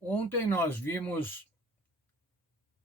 Ontem nós vimos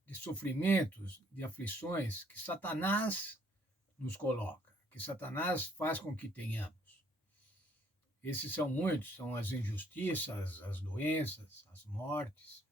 de sofrimentos, de aflições que Satanás nos coloca, que Satanás faz com que tenhamos. Esses são muitos, são as injustiças, as doenças, as mortes.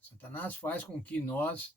Satanás faz com que nós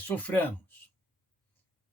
soframos.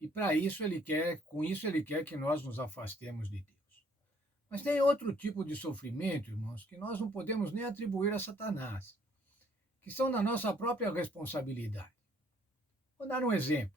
E para isso ele quer, com isso ele quer que nós nos afastemos de Deus. Mas tem outro tipo de sofrimento, irmãos, que nós não podemos nem atribuir a Satanás, que são da nossa própria responsabilidade. Vou dar um exemplo.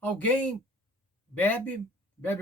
Alguém bebe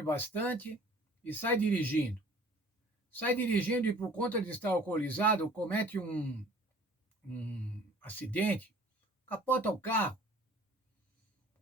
bastante e sai dirigindo. Sai dirigindo e, por conta de estar alcoolizado, comete um acidente, capota o carro,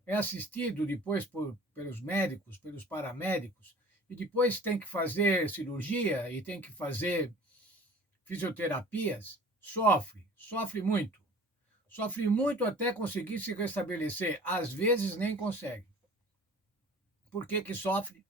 é assistido depois pelos médicos, pelos paramédicos, e depois tem que fazer cirurgia e tem que fazer fisioterapias, sofre muito. Sofre muito até conseguir se restabelecer. Às vezes nem consegue. Por que que sofre?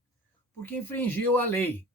Porque infringiu a lei,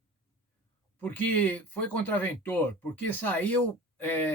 porque foi contraventor, porque saiu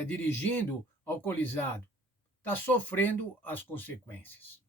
dirigindo alcoolizado. Está sofrendo as consequências.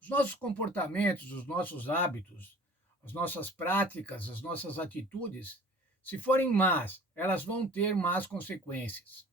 Os nossos comportamentos, os nossos hábitos, as nossas práticas, as nossas atitudes, se forem más, elas vão ter más consequências.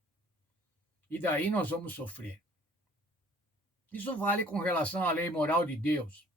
E daí nós vamos sofrer. Isso vale com relação à lei moral de Deus.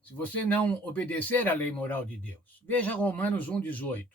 Se você não obedecer à lei moral de Deus. Veja Romanos 1,18.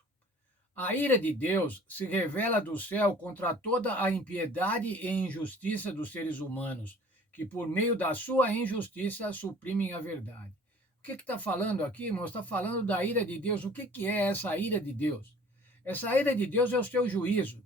A ira de Deus se revela do céu contra toda a impiedade e injustiça dos seres humanos, que por meio da sua injustiça suprimem a verdade. O que está falando aqui, irmãos? Está falando da ira de Deus. O que é essa ira de Deus? Essa ira de Deus é o seu juízo.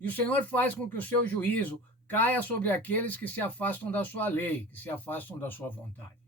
E o Senhor faz com que o seu juízo caia sobre aqueles que se afastam da sua lei, que se afastam da sua vontade.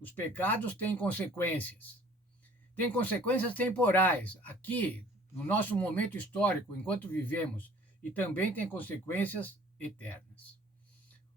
Os pecados têm consequências. Tem consequências temporais, aqui, no nosso momento histórico, enquanto vivemos, e também tem consequências eternas.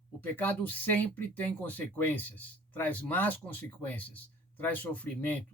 O pecado sempre tem consequências, traz más consequências, traz sofrimento,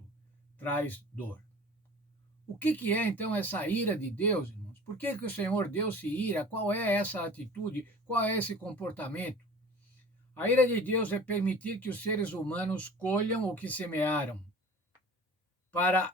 traz dor. O que é, então, essa ira de Deus, irmãos? Por que o Senhor Deus se ira? Qual é essa atitude? Qual é esse comportamento? A ira de Deus é permitir que os seres humanos colham o que semearam, para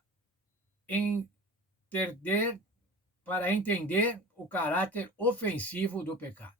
entender, para entender o caráter ofensivo do pecado.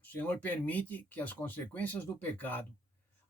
O Senhor permite que as consequências do pecado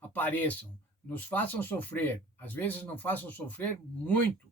apareçam, nos façam sofrer, às vezes não façam sofrer muito,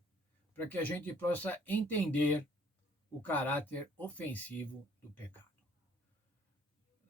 para que a gente possa entender o caráter ofensivo do pecado.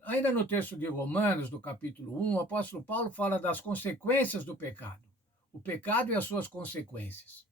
Ainda no texto de Romanos, do capítulo 1, o apóstolo Paulo fala das consequências do pecado. O pecado e as suas consequências.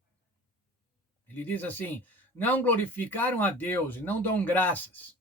Ele diz assim: não glorificaram a Deus e não dão graças.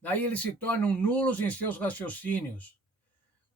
Daí eles se tornam nulos em seus raciocínios,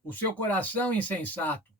o seu coração insensato.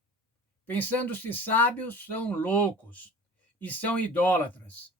Pensando-se sábios, são loucos e são idólatras.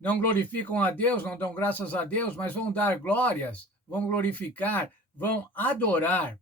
Não glorificam a Deus, não dão graças a Deus, mas vão dar glórias, vão glorificar, vão adorar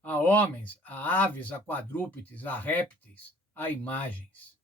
a homens, a aves, a quadrúpedes, a répteis, a imagens.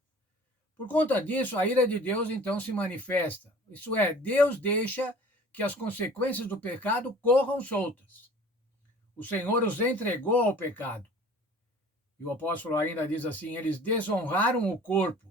Por conta disso, a ira de Deus então se manifesta. Isso é, Deus deixa que as consequências do pecado corram soltas. O Senhor os entregou ao pecado. E o apóstolo ainda diz assim: eles desonraram o corpo.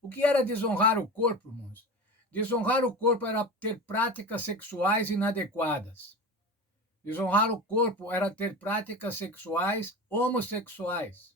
O que era desonrar o corpo, irmãos? Desonrar o corpo era ter práticas sexuais inadequadas. Desonrar o corpo era ter práticas sexuais homossexuais,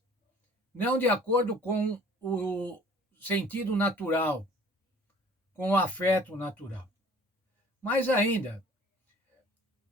não de acordo com o sentido natural, com o afeto natural. Mais ainda,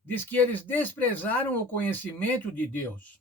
diz que eles desprezaram o conhecimento de Deus.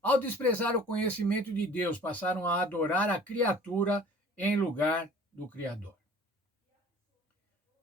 Ao desprezar o conhecimento de Deus, passaram a adorar a criatura em lugar do Criador.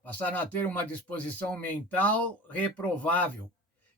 Passaram a ter uma disposição mental reprovável.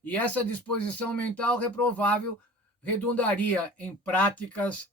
E essa disposição mental reprovável redundaria em práticas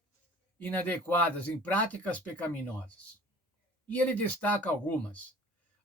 inadequadas, em práticas pecaminosas. E ele destaca algumas: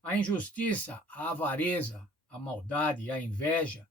a injustiça, a avareza, a maldade, a inveja,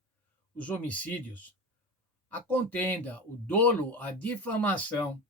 os homicídios, a contenda, o dolo, a difamação,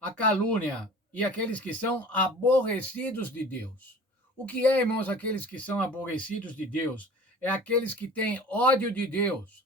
a calúnia e aqueles que são aborrecidos de Deus, O que é, irmãos, aqueles que são aborrecidos de Deus? É aqueles que têm ódio de Deus,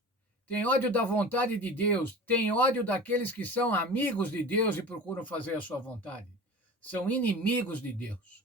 têm ódio da vontade de Deus, têm ódio daqueles que são amigos de Deus e procuram fazer a sua vontade. São inimigos de Deus.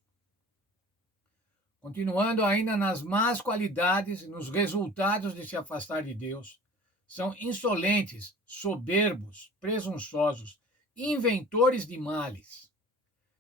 Continuando ainda nas más qualidades, nos resultados de se afastar de Deus, são insolentes, soberbos, presunçosos, inventores de males,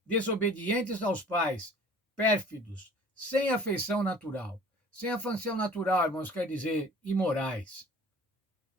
desobedientes aos pais, pérfidos, sem afeição natural. Sem afeição natural, irmãos, quer dizer imorais,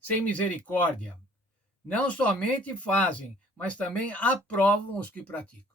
sem misericórdia. Não somente fazem, mas também aprovam os que praticam.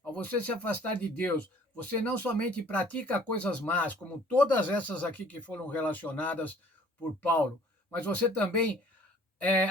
Ao você se afastar de Deus, você não somente pratica coisas más, como todas essas aqui que foram relacionadas por Paulo, mas você também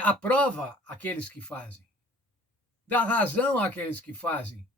aprova aqueles que fazem, dá razão àqueles que fazem,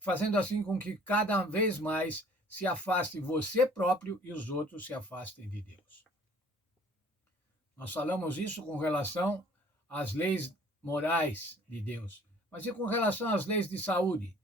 fazendo assim com que cada vez mais se afaste você próprio e os outros se afastem de Deus. Nós falamos isso com relação às leis morais de Deus, mas e com relação às leis de saúde?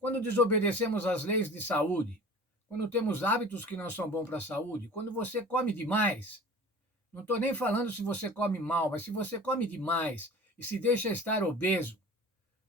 Quando desobedecemos às leis de saúde, quando temos hábitos que não são bons para a saúde, quando você come demais, não estou nem falando se você come mal, mas se você come demais e se deixa estar obeso,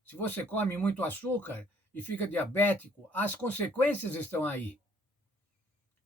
se você come muito açúcar e fica diabético, as consequências estão aí.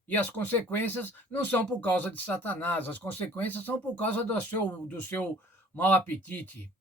E as consequências não são por causa de Satanás, as consequências são por causa do seu mau apetite,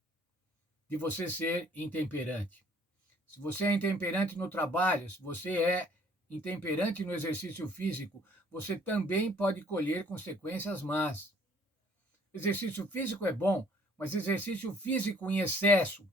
de você ser intemperante. Se você é intemperante no trabalho, se você é intemperante no exercício físico, você também pode colher consequências más. Exercício físico é bom, mas exercício físico em excesso,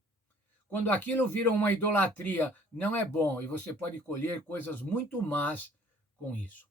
quando aquilo vira uma idolatria, não é bom e você pode colher coisas muito más com isso.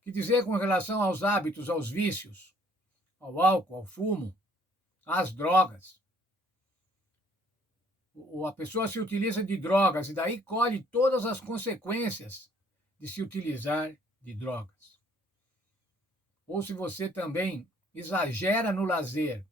O que dizer com relação aos hábitos, aos vícios, ao álcool, ao fumo, às drogas? A pessoa se utiliza de drogas e daí colhe todas as consequências de se utilizar de drogas. Ou se você também exagera no lazer,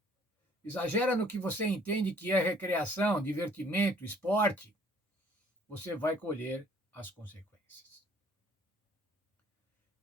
exagera no que você entende que é recreação, divertimento, esporte, você vai colher as consequências.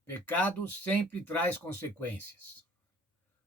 Pecado sempre traz consequências.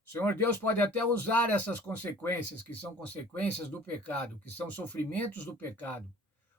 O Senhor Deus pode até usar essas consequências, que são consequências do pecado, que são sofrimentos do pecado,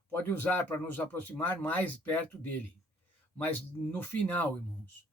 pode usar para nos aproximar mais perto dele. Mas no final, irmãos,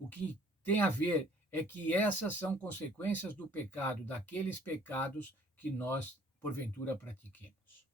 o que tem a ver é que essas são consequências do pecado, daqueles pecados que nós, porventura, pratiquemos.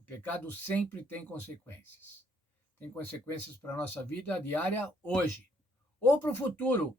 O pecado sempre tem consequências. Tem consequências para a nossa vida diária hoje, ou para o futuro,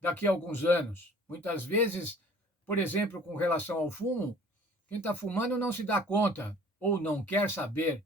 daqui a alguns anos. Muitas vezes, por exemplo, com relação ao fumo, quem está fumando não se dá conta ou não quer saber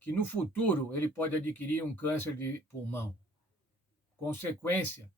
que no futuro ele pode adquirir um câncer de pulmão. Consequência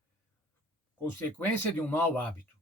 de um mau hábito.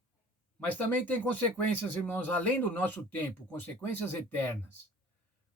Mas também tem consequências, irmãos, além do nosso tempo, consequências eternas.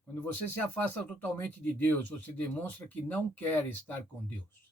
Quando você se afasta totalmente de Deus, você demonstra que não quer estar com Deus.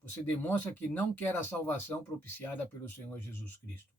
Você demonstra que não quer a salvação propiciada pelo Senhor Jesus Cristo.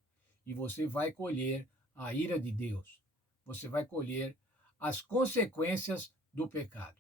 E você vai colher a ira de Deus. Você vai colher as consequências do pecado.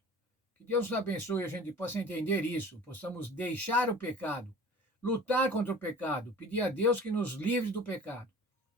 Que Deus nos abençoe e a gente possa entender isso, possamos deixar o pecado, lutar contra o pecado, pedir a Deus que nos livre do pecado,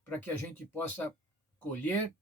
para que a gente possa colher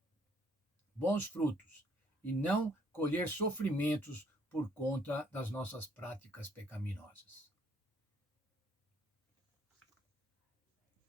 bons frutos e não colher sofrimentos por conta das nossas práticas pecaminosas.